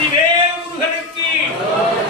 வெற்றிவேல் முருகனுக்கு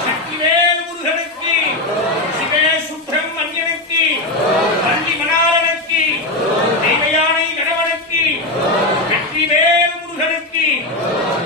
சக்திவேல் முருகனுக்கு சிவே சுப்பிரமணியனுக்கு வள்ளி மணாளனுக்கு தெய்வயானை கணவனுக்கு வெற்றிவேல் முருகனுக்கு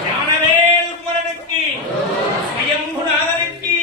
ஞானவேல் குமரனுக்கு ஸ்வயம்புநாதனுக்கு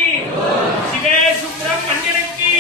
சிவே சுப்பிரமணியனுக்கு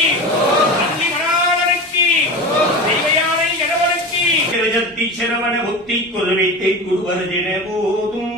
வள்ளி மணாளனுக்கு தெய்வயானை கணவனுக்கு சரவண புத்தி குருவித்தை குருவரஜன போதும்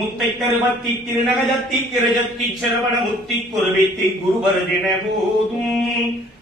முத்தை கருமத்தி திருநகஜத்தி கிரஜத்தி சரவண முத்தி குருவித்தை குருவரஜன போதும்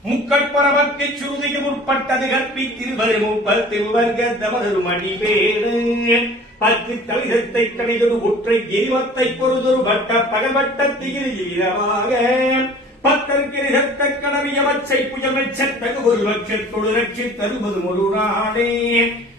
முக்கட்பரவர்க்கு சுருதிக்கு முற்பட்டது கற்பி திருவரு முப்பத்திருவர்க தமது மணி பேரு பத்து கவிதத்தை கணிதொரு ஒற்றை எரிவத்தை பொறுதொரு வட்ட பகவட்ட திகிரீரமாக பத்தற்கிரிசத்த கடவியவச்சை புயமெச்சத்தகு ஒரு லட்சத்தொடு ரட்சி தருவது ஒரு நாடே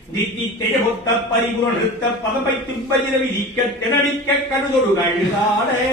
தித்தி தெயபொத்த பரிபுர நிறுத்த பதமை துப்பயிரவி நீக்க திணடிக்க கருதொரு கழுதாடே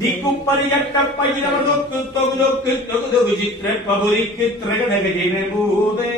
திக்குப்பரியக்க பயிரவர் தொக்கு தொகுதொக்கு தொகுதொகு சித்திர பகுதிக்கு திரகடகஜன போதே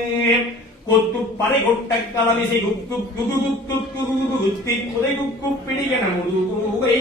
கொத்து பறை கொட்ட கலவிசை குக்கு குகு குக்கு குகு குத்தி புதை குக்கு பிடிகன முதுகூவை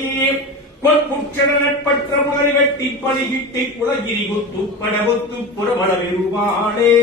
கொட்புற்றப்பற்ற உணரை வெட்டி பழிகிட்டி குலகிரி குத்து படவொத்து புறவள வெறுவாடே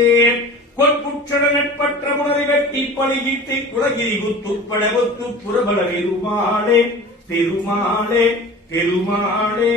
கொட்புற்றப்பற்ற உணரை வெட்டி பழிகிட்டி குலகிரி குத்து படவொத்து புறவள வெறுவாடே பெருமாளே பெருமாளே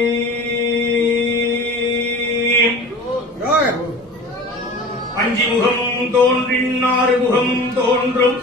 அஞ்சுமுகம் தோன்றின் ஆறுமுகம் தோன்றும்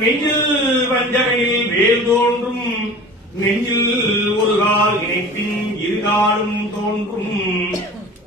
நெஞ்சில் வஞ்சனையில் வேல் தோன்றும் நெஞ்சில் ஒரு கால் இணைப்பின் இருகாலும் தோன்றும்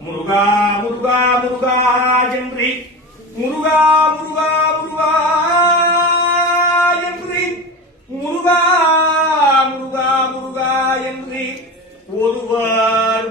முருகா முருகா முருகா என்று முருகா முருகா முருகா என்று முருகா முருகா முருகா என்று ஒருவார்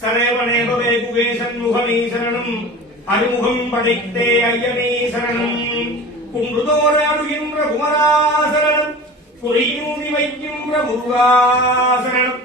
சரவணேபவே குகே சண்முகமே சரணம் அறிமுகம் படைத்தே ஐயனே சரணம் குன்றுதோற அழுகின்ற குமராசரணம் குறையூதி வைக்கின்ற முருகாசரணம்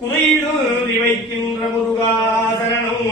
குறையூதி வைக்கின்ற முருகாசரணம்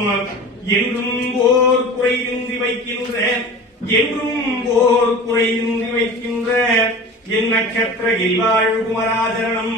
என்றும் ஓர் குறையுந்தி வைக்கின்ற என்றும் ஓர் குறையுந்தி வைக்கின்ற என் நட்சத்திர கிரிவாழ் குமராசரணம்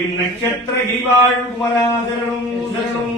என் நட்சத்திர கிரிவாழ் குமராசரணம் சரணம்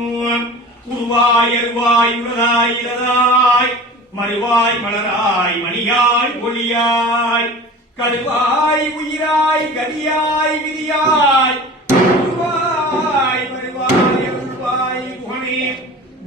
உருவாய் அருவாய் உலகாய் இலதாய் மறுவாய் மலராய் மணியாய் ஒளியாய் கருவாய் உயிராய் கதியாய் விதியாய் குருவாய் வருவாய் அருள்வாய் குகனே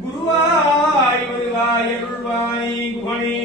குருவாய் வருவாய் அருள்வாய் குகனே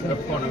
சிறப்பான